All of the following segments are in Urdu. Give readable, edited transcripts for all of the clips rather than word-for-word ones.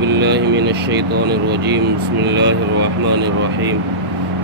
بالله من الشيطان الرجيم. بسم الله الرحمن الرحيم.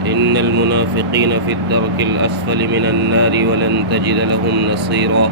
إن المنافقين في الدرك الأسفل من النار ولن تجد لهم نصيرا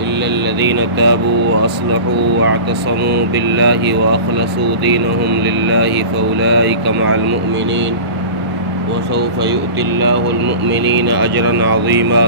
إلا الذين تابوا وأصلحوا واعتصموا بالله وأخلصوا دينهم لله فأولئك مع المؤمنين وسوف يؤتي الله المؤمنين أجرا عظيما.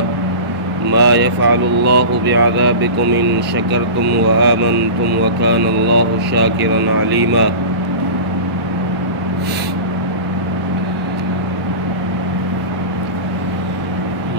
ما يفعل الله بعذابكم إن شكرتم وآمنتم وكان الله شاكرا عليما.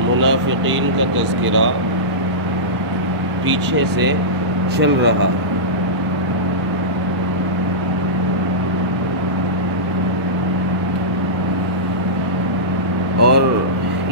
منافقین کا تذکرہ پیچھے سے چل رہا ہے. اور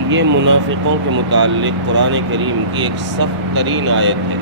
یہ منافقوں کے متعلق قرآن کریم کی ایک سخت ترین آیت ہے.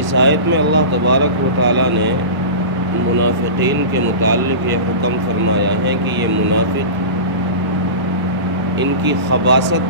اس آیت میں اللہ تبارک و تعالیٰ نے منافقین کے متعلق یہ حکم فرمایا ہے کہ یہ منافق، ان کی خباثت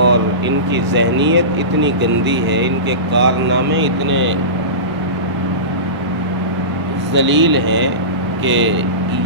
اور ان کی ذہنیت اتنی گندی ہے، ان کے کارنامے اتنے ذلیل ہیں کہ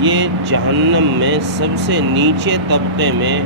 یہ جہنم میں سب سے نیچے طبقے میں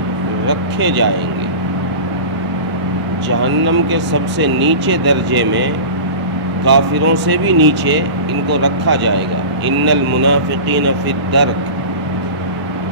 رکھے جائیں گے. جہنم کے سب سے نیچے درجے میں، کافروں سے بھی نیچے ان کو رکھا جائے گا. ان المنافقین فی الدرک،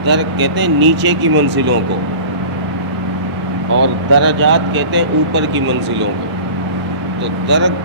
درک کہتے ہیں نیچے کی منزلوں کو، اور درجات کہتے ہیں اوپر کی منزلوں کو. تو درک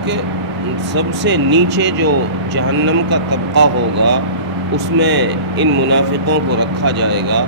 سب سے نیچے جو جہنم کا طبقہ ہوگا اس میں ان منافقوں کو رکھا جائے گا.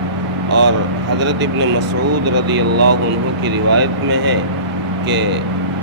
اور حضرت ابن مسعود رضی اللہ عنہ کی روایت میں ہے کہ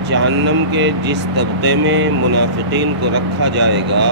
جہنم کے جس طبقے میں منافقین کو رکھا جائے گا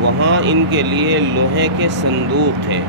وہاں ان کے لیے لوہے کے صندوق ہیں،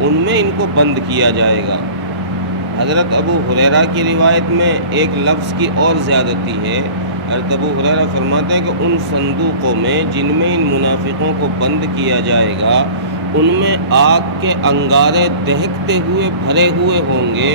ان میں ان کو بند کیا جائے گا. حضرت ابو ہریرہ کی روایت میں ایک لفظ کی اور زیادتی ہے. حضرت ابو ہریرہ فرماتے ہیں کہ ان صندوقوں میں جن میں ان منافقوں کو بند کیا جائے گا ان میں آگ کے انگارے دہکتے ہوئے بھرے ہوئے ہوں گے.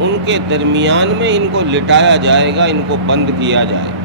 ان کے درمیان میں ان کو لٹایا جائے گا، ان کو بند کیا جائے گا.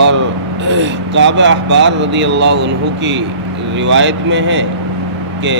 اور کعب احبار رضی اللہ عنہ کی روایت میں ہے کہ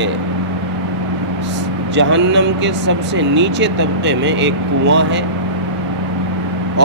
جہنم کے سب سے نیچے طبقے میں ایک کنواں ہے،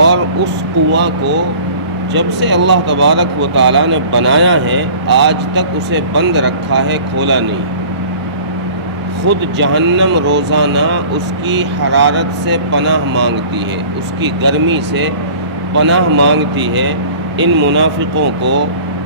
اور اس کنواں کو جب سے اللہ تبارک و تعالیٰ نے بنایا ہے آج تک اسے بند رکھا ہے، کھولا نہیں. خود جہنم روزانہ اس کی حرارت سے پناہ مانگتی ہے، اس کی گرمی سے پناہ مانگتی ہے. ان منافقوں کو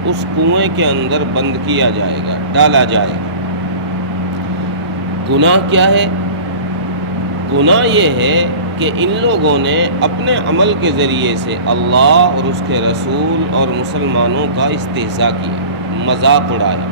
اس کنویں کے اندر بند کیا جائے گا، ڈالا جائے گا. گناہ کیا ہے؟ گناہ یہ ہے کہ ان لوگوں نے اپنے عمل کے ذریعے سے اللہ اور اس کے رسول اور مسلمانوں کا استہزاء کیا، مذاق اڑایا.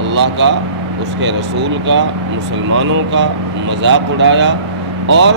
اللہ کا، اس کے رسول کا، مسلمانوں کا مذاق اڑایا. اور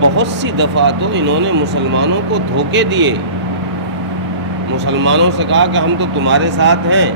بہت سی دفعہ تو انہوں نے مسلمانوں کو دھوکے دیے. مسلمانوں سے کہا کہ ہم تو تمہارے ساتھ ہیں،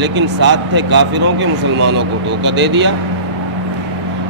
لیکن ساتھ تھے کافروں کے، مسلمانوں کو دھوکہ دے دیا.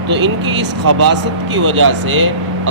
تو ان کی اس خباثت کی وجہ سے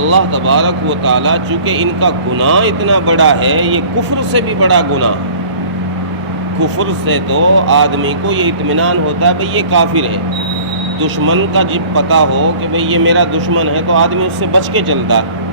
اللہ تبارک و تعالیٰ، چونکہ ان کا گناہ اتنا بڑا ہے، یہ کفر سے بھی بڑا گناہ. کفر سے تو آدمی کو یہ اطمینان ہوتا ہے بھئی یہ کافر ہے. دشمن کا جب پتہ ہو کہ بھئی یہ میرا دشمن ہے تو آدمی اس سے بچ کے چلتا ہے.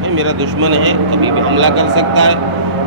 بھئی میرا دشمن ہے، کبھی بھی حملہ کر سکتا ہے،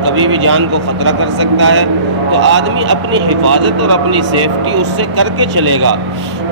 کبھی بھی جان کو خطرہ کر سکتا ہے، تو آدمی اپنی حفاظت اور اپنی سیفٹی اس سے کر کے چلے گا.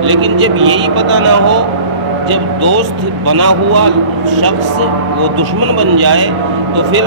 لیکن جب یہی پتہ نہ ہو، جب دوست بنا ہوا شخص وہ دشمن بن جائے تو پھر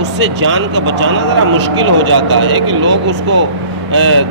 اس سے جان کا بچانا ذرا مشکل ہو جاتا ہے. کہ لوگ اس کو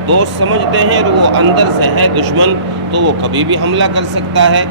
دوست سمجھتے ہیں اور وہ اندر سے ہے دشمن، تو وہ کبھی بھی حملہ کر سکتا ہے.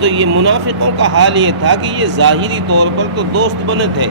تو یہ منافقوں کا حال یہ تھا کہ یہ ظاہری طور پر تو دوست بنے تھے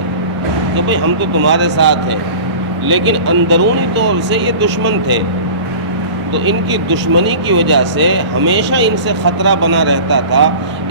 کہ بھئی ہم تو تمہارے ساتھ ہیں، لیکن اندرونی طور سے یہ دشمن تھے. تو ان کی دشمنی کی وجہ سے ہمیشہ ان سے خطرہ بنا رہتا تھا.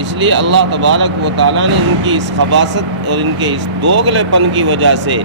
اس لیے اللہ تبارک و تعالیٰ نے ان کی اس خباثت اور ان کے اس دوغلے پن کی وجہ سے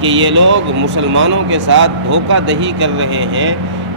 کہ یہ لوگ مسلمانوں کے ساتھ دھوکہ دہی کر رہے ہیں،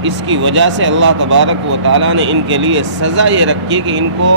اس کی وجہ سے اللہ تبارک و تعالیٰ نے ان کے لیے سزا یہ رکھی کہ ان کو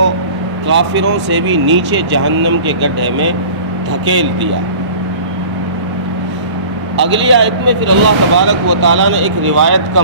کافروں سے بھی نیچے جہنم کے گڈھے میں دھکیل دیا۔ اگلی آیت میں پھر اللہ تبارک و تعالیٰ نے ایک رعایت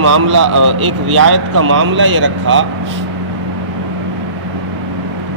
کا معاملہ یہ رکھا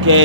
کہ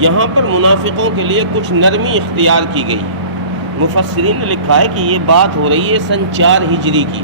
یہاں پر منافقوں کے لیے کچھ نرمی اختیار کی گئی۔ مفسرین نے لکھا ہے کہ یہ بات ہو رہی ہے سن 4 ہجری کی،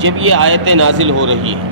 جب یہ آیتیں نازل ہو رہی ہیں۔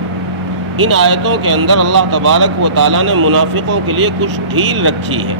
ان آیتوں کے اندر اللہ تبارک و تعالیٰ نے منافقوں کے لیے کچھ ڈھیل رکھی ہے،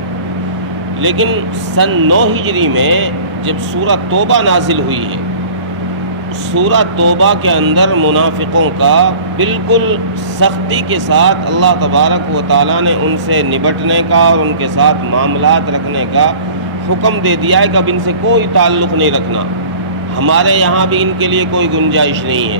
لیکن سن 9 ہجری میں جب سورہ توبہ نازل ہوئی ہے، سورہ توبہ کے اندر منافقوں کا بالکل سختی کے ساتھ اللہ تبارک و تعالیٰ نے ان سے نبٹنے کا اور ان کے ساتھ معاملات رکھنے کا حکم دے دیا ہے کہ اب ان سے کوئی تعلق نہیں رکھنا، ہمارے یہاں بھی ان کے لیے کوئی گنجائش نہیں ہے،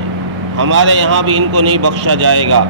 ہمارے یہاں بھی ان کو نہیں بخشا جائے گا۔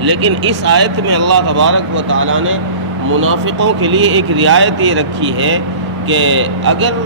لیکن اس آیت میں اللہ تبارک و تعالیٰ نے منافقوں کے لیے ایک رعایت یہ رکھی ہے کہ اگر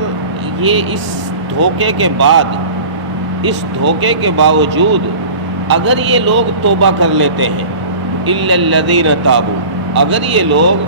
یہ اس دھوکے کے بعد، اس دھوکے کے باوجود اگر یہ لوگ توبہ کر لیتے ہیں، الا الذین تابوا، اگر یہ لوگ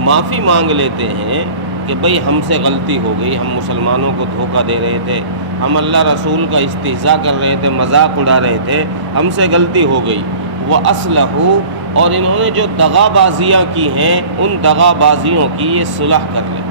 معافی مانگ لیتے ہیں کہ بھئی ہم سے غلطی ہو گئی، ہم مسلمانوں کو دھوکہ دے رہے تھے، ہم اللہ رسول کا استہزاء کر رہے تھے، مذاق اڑا رہے تھے، ہم سے غلطی ہو گئی، وَأَصْلَحُوا، اور انہوں نے جو دغا بازیاں کی ہیں ان دغا بازیوں کی یہ صلح کر لیں،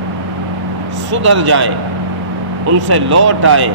سدھر جائیں، ان سے لوٹ آئیں،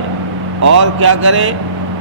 اور کیا کریں؟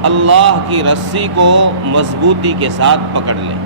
اللہ کی رسی کو مضبوطی کے ساتھ پکڑ لیں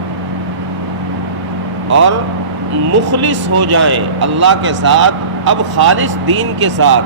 اور مخلص ہو جائیں اللہ کے ساتھ، اب خالص دین کے ساتھ،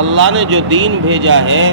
اللہ نے جو دین بھیجا ہے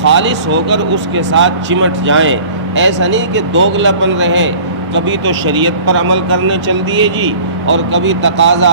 خالص ہو کر اس کے ساتھ چمٹ جائیں۔ ایسا نہیں کہ دوگلاپن رہے، کبھی تو شریعت پر عمل کرنے چل دیے جی، اور کبھی تقاضا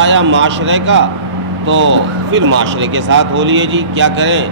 آیا معاشرے کا تو پھر معاشرے کے ساتھ ہو لیے جی، کیا کریں،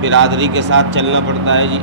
برادری کے ساتھ چلنا پڑتا ہے جی،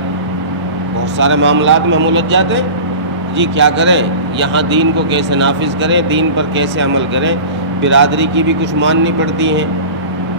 بہت سارے معاملات میں ہم الجھ جاتے ہیں جی، کیا کریں، یہاں دین کو کیسے نافذ کریں، دین پر کیسے عمل کریں، برادری کی بھی کچھ ماننی پڑتی ہیں،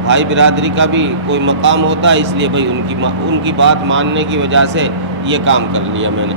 بھائی برادری کا بھی کوئی مقام ہوتا ہے، اس لیے بھائی ان کی بات ماننے کی وجہ سے یہ کام کر لیا میں نے،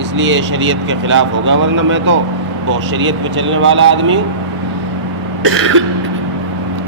اس لیے شریعت کے خلاف ہوگا، ورنہ میں تو بہت شریعت پہ چلنے والا آدمی ہوں،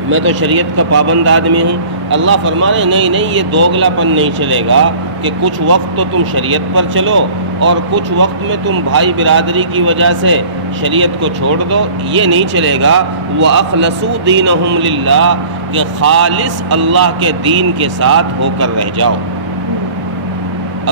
میں تو شریعت کا پابند آدمی ہوں۔ اللہ فرما رہے نہیں، یہ دوگلاپن نہیں چلے گا کہ کچھ وقت تو تم شریعت پر چلو اور کچھ وقت میں تم بھائی برادری کی وجہ سے شریعت کو چھوڑ دو، یہ نہیں چلے گا۔ وَأَخْلَصُوا دِينَهُمْ لِلَّهِ، کہ خالص اللہ کے دین کے ساتھ ہو کر رہ جاؤ،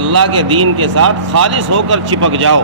اللہ کے دین کے ساتھ خالص ہو کر چپک جاؤ۔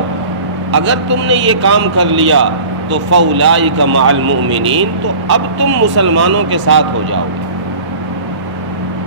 اگر تم نے یہ کام کر لیا تو فَأُولَٰئِكَ مَعَ الْمُؤْمِنِينَ، تو اب تم مسلمانوں کے ساتھ ہو جاؤ گے،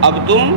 اب تم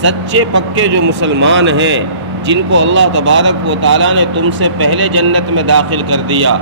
سچے پکے جو مسلمان ہیں جن کو اللہ تبارک و تعالیٰ نے تم سے پہلے جنت میں داخل کر دیا،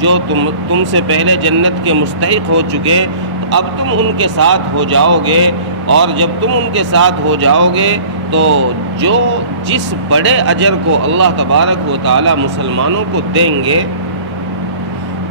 جو تم سے پہلے جنت کے مستحق ہو چکے، تو اب تم ان کے ساتھ ہو جاؤ گے، اور جب تم ان کے ساتھ ہو جاؤ گے تو جس بڑے اجر کو اللہ تبارک و تعالیٰ مسلمانوں کو دیں گے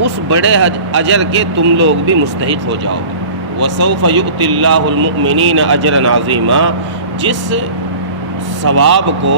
اس بڑے اجر کے تم لوگ بھی مستحق ہو جاؤ گے۔ وَسَوْفَ يُؤْتِ اللَّهُ الْمُؤْمِنِينَ أَجْرًا عَظِيمًا، جس ثواب کو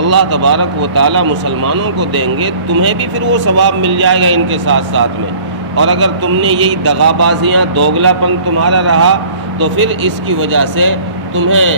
اللہ تبارک و تعالیٰ مسلمانوں کو دیں گے تمہیں بھی پھر وہ ثواب مل جائے گا ان کے ساتھ ساتھ میں، اور اگر تم نے یہی دغا بازیاں، دوگلاپن تمہارا رہا تو پھر اس کی وجہ سے تمہیں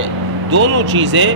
دونوں چیزیں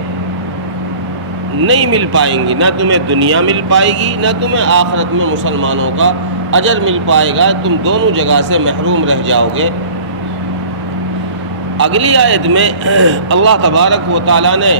نہیں مل پائیں گی، نہ تمہیں دنیا مل پائے گی نہ تمہیں آخرت میں مسلمانوں کا اجر مل پائے گا، تم دونوں جگہ سے محروم رہ جاؤ گے۔ اگلی آیت میں اللہ تبارک و تعالیٰ نے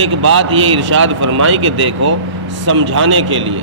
ایک بات یہ ارشاد فرمائی کہ دیکھو، سمجھانے کے لیے،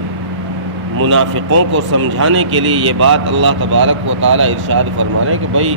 منافقوں کو سمجھانے کے لیے یہ بات اللہ تبارک و تعالیٰ ارشاد فرما رہے ہیں کہ بھائی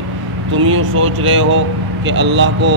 تم یوں سوچ رہے ہو کہ اللہ کو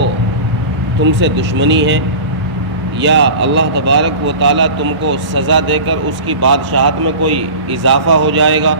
تم سے دشمنی ہے، یا اللہ تبارک و تعالیٰ تم کو سزا دے کر اس کی بادشاہت میں کوئی اضافہ ہو جائے گا،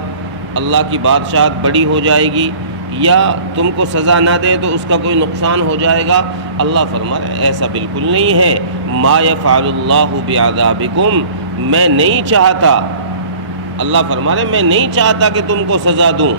اللہ کی بادشاہت بڑی ہو جائے گی، یا تم کو سزا نہ دے تو اس کا کوئی نقصان ہو جائے گا۔ اللہ فرما رہے ایسا بالکل نہیں ہے، ما یفعل اللہ بعذابکم، میں نہیں چاہتا، اللہ فرما رہے میں نہیں چاہتا کہ تم کو سزا دوں،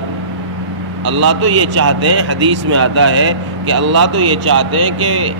اللہ تو یہ چاہتے ہیں، حدیث میں آتا ہے کہ اللہ تو یہ چاہتے ہیں کہ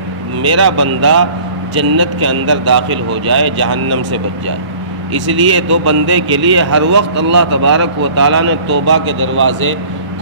میرا بندہ جنت کے اندر داخل ہو جائے، جہنم سے بچ جائے، اس لیے تو بندے کے لیے ہر وقت اللہ تبارک و تعالیٰ نے توبہ کے دروازے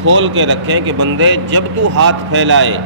کھول کے رکھے کہ بندے جب تو ہاتھ پھیلائے،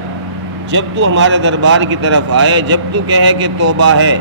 جب تو ہمارے دربار کی طرف آئے، جب تو کہے کہ توبہ ہے،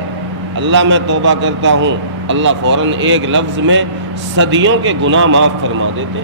اللہ میں توبہ کرتا ہوں، اللہ فوراً ایک لفظ میں صدیوں کے گناہ معاف فرما دیتے۔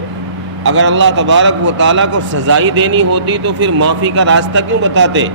اگر اللہ تبارک و تعالیٰ کو سزائی دینی ہوتی تو پھر معافی کا راستہ کیوں بتاتے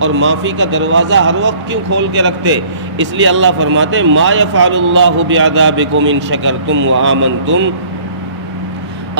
اور معافی کا دروازہ ہر وقت کیوں کھول کے رکھتے؟ اس لیے اللہ فرماتے ما یفعل اللہ بعذابکم ان شکرتم وآمنتم،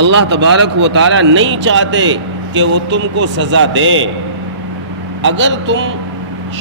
اللہ تبارک و تعالیٰ نہیں چاہتے کہ وہ تم کو سزا دیں اگر تم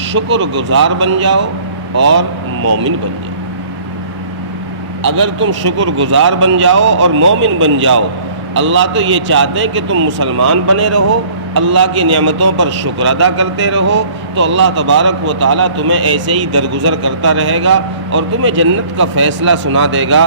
شکر گزار بن جاؤ اور مومن بن جاؤ۔ اگر تم شکر گزار بن جاؤ اور مومن بن جاؤ، اللہ تو یہ چاہتے ہیں کہ تم مسلمان بنے رہو، اللہ کی نعمتوں پر شکر ادا کرتے رہو، تو اللہ تبارک و تعالیٰ تمہیں ایسے ہی درگزر کرتا رہے گا اور تمہیں جنت کا فیصلہ سنا دے گا۔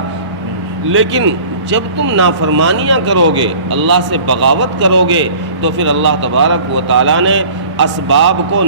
لیکن جب تم نافرمانیاں کرو گے، اللہ سے بغاوت کرو گے، تو پھر اللہ تبارک و تعالیٰ نے اسباب کو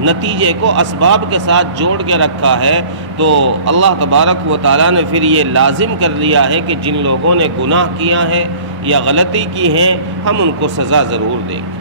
نتیجے کو اسباب کے ساتھ جوڑ کے رکھا ہے، تو اللہ تبارک و تعالیٰ نے پھر یہ لازم کر لیا ہے کہ جن لوگوں نے گناہ کیا ہے یا غلطی کی ہیں ہم ان کو سزا ضرور دیں گے۔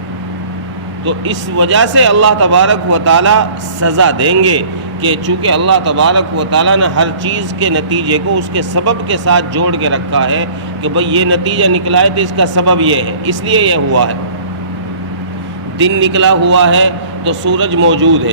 تو اس وجہ سے اللہ تبارک و تعالیٰ سزا دیں گے کہ چونکہ اللہ تبارک و تعالیٰ نے ہر چیز کے نتیجے کو اس کے سبب کے ساتھ جوڑ کے رکھا ہے کہ بھئی یہ نتیجہ نکلا ہے تو اس کا سبب یہ ہے، اس لیے یہ ہوا ہے۔ دن نکلا ہوا ہے تو سورج موجود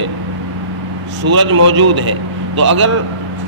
ہے، تو اگر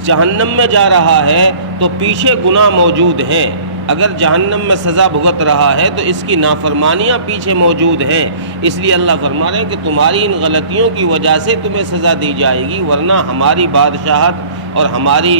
جہنم میں جا رہا ہے تو پیچھے گناہ موجود ہیں، اگر جہنم میں سزا بھگت رہا ہے تو اس کی نافرمانیاں پیچھے موجود ہیں۔ اس لیے اللہ فرما رہے ہیں کہ تمہاری ان غلطیوں کی وجہ سے تمہیں سزا دی جائے گی، ورنہ ہماری بادشاہت اور ہماری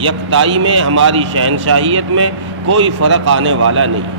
یکتائی میں، ہماری شہنشاہیت میں کوئی فرق آنے والا نہیں ہے۔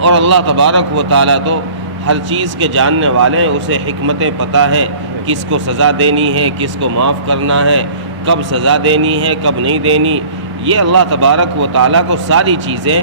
اور اللہ تبارک و تعالیٰ تو ہر چیز کے جاننے والے ہیں، اسے حکمتیں پتہ ہیں، کس کو سزا دینی ہے، کس کو معاف کرنا ہے، کب سزا دینی ہے، کب نہیں دینی، یہ اللہ تبارک و تعالیٰ کو ساری چیزیں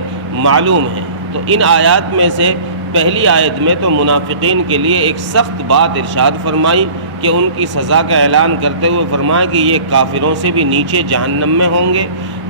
معلوم ہیں۔ تو ان آیات میں سے پہلی آیت میں تو منافقین کے لیے ایک سخت بات ارشاد فرمائی کہ ان کی سزا کا اعلان کرتے ہوئے فرمایا کہ یہ کافروں سے بھی نیچے جہنم میں ہوں گے۔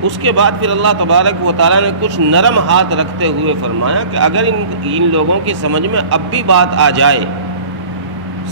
اس کے بعد پھر اللہ تبارک و تعالیٰ نے کچھ نرم ہاتھ رکھتے ہوئے فرمایا کہ اگر ان لوگوں کی سمجھ میں اب بھی بات آ جائے،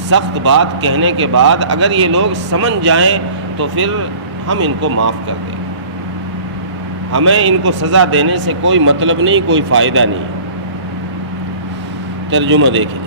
سخت بات کہنے کے بعد اگر یہ لوگ سمجھ جائیں تو پھر ہم ان کو معاف کر دیں، ہمیں ان کو سزا دینے سے کوئی مطلب نہیں، کوئی فائدہ نہیں۔ ترجمہ دیکھیں،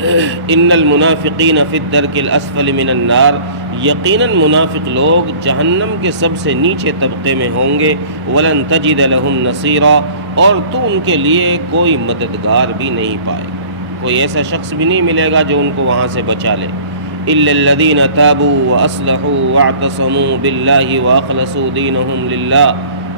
ان المنافقین فی الدرک الاسفل من النار، یقیناً منافق لوگ جہنم کے سب سے نیچے طبقے میں ہوں گے، ولن تجد لهم نصیرا، اور تو ان کے لیے کوئی مددگار بھی نہیں پائے گا، کوئی ایسا شخص بھی نہیں ملے گا جو ان کو وہاں سے بچا لے۔ الا الذین تابوا واصلحوا واعتصموا باللہ واخلصوا دینہم للہ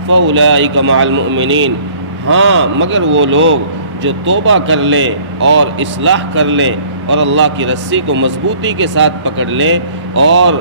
فاولئک مع المؤمنین، ہاں مگر وہ لوگ جو توبہ کر لیں اور اصلاح کر لیں اور اللہ کی رسی کو مضبوطی کے ساتھ پکڑ لیں اور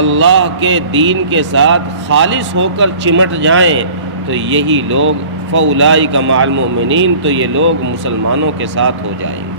اللہ کے دین کے ساتھ خالص ہو کر چمٹ جائیں، تو یہی لوگ فاولئک مع المؤمنین، تو یہ لوگ مسلمانوں کے ساتھ ہو جائیں گے۔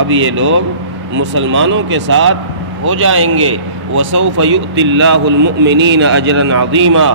اب یہ لوگ مسلمانوں کے ساتھ ہو جائیں گے۔ وسوف یؤتی اللہ المؤمنین اجرا عظیما،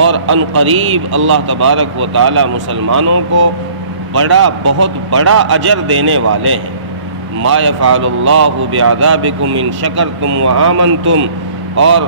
اور ان قریب اللہ تبارک و تعالی مسلمانوں کو بہت بڑا اجر دینے والے ہیں۔ ما یفعل اللہ بعذابکم ان شکرتم وآمنتم، اور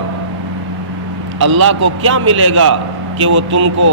اللہ کو کیا ملے گا کہ وہ تم کو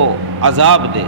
عذاب دے،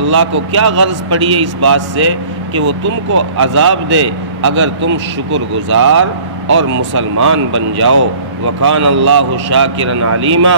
اللہ کو کیا غرض پڑی ہے اس بات سے کہ وہ تم کو عذاب دے اگر تم شکر گزار اور مسلمان بن جاؤ۔ وکان اللہ شاکرا علیما،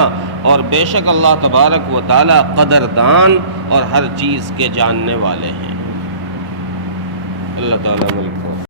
اور بے شک اللہ تبارک و تعالی قدردان اور ہر چیز کے جاننے والے ہیں۔ اللہ تعالیٰ ملک